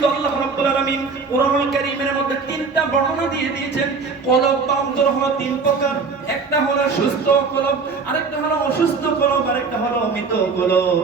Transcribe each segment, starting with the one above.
কিন্তু আল্লাহ রাব্বুল আলামিন কোরআনুল কারীমের মধ্যে তিনটা বর্ণনা দিয়ে দিয়েছেন। কলব বা অন্তর হলো তিন প্রকার। একটা হলো সুস্থ কলব, আরেকটা হলো অসুস্থ কলব, আরেকটা হলো মৃত কলব।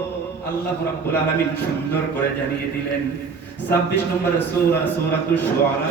আল্লাহ রাব্বুল আলামিন সুন্দর করে জানিয়ে দিলেন 26 নম্বরের সূরা সূরাতুশ শুআরা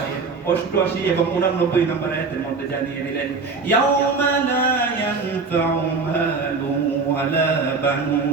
88 এবং 89 নম্বর আয়াতের মধ্যে জানিয়ে দিলেন ইয়াউমা লা ইয়ানফাউ মালুন ওয়ালা বানুন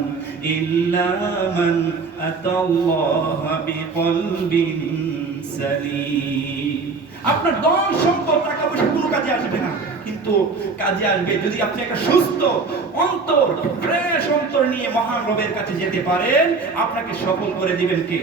ইল্লা মান আতাল্লাহা বিকলবিন সালিম। আপনার ধন সম্পদ টাকা পয়সা কোনো কাজে আসবে না, কিন্তু কাজে আসবে যদি আপনি একটা সুস্থ অন্তর, ফ্রেশ অন্তর নিয়ে মহান রবের কাছে যেতে পারেন। আপনাকে সফল করে দিবেন কে?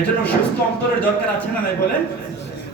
এজন্য সুস্থ অন্তরের দরকার আছে না নাই বলেন?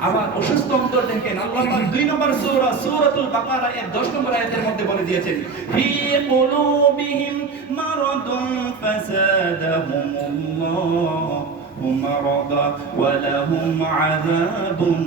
আবার অসুস্থ অন্তর দেখেন আল্লাহ পাক 2 নম্বর সূরা সূরাতুল বাকারা এর 10 নম্বর আয়াতের মধ্যে বলে দিয়েছেন ফি কুলুবিহিম মারাদুন ফাসাদাহুমুল্লাহু মারাদা ওয়া লাহুম আযাবুন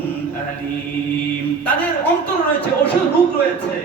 আলীম। তাদের অন্তর রয়েছে অসুখ, রোগ রয়েছে,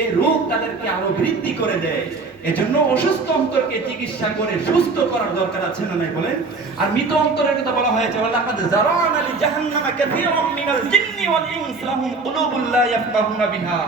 এই রোগ তাদেরকে আরো বৃদ্ধি করে দেয়। এজন্য অসুস্থ অন্তরকে চিকিৎসা করে সুস্থ করার দরকার আছে না নাই বলেন? আর মৃত অন্তরের কথা বলা হয়েছে ওয়ালাকাদ জারানা লি জাহান্নামা কাসীরাম মিনাল জিন্নি ওয়াল ইনস লাহুম কুলুবুন লা ইয়াফকাহুনা বিহা।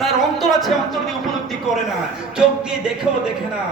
তার অন্তর আছে, অন্তর দিয়ে উপলব্ধি করে না, চোখ দিয়ে দেখেও দেখে না,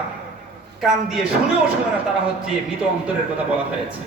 কান দিয়ে শুনেও শোনে না, তারা হচ্ছে মৃত অন্তরের কথা বলা হয়েছে।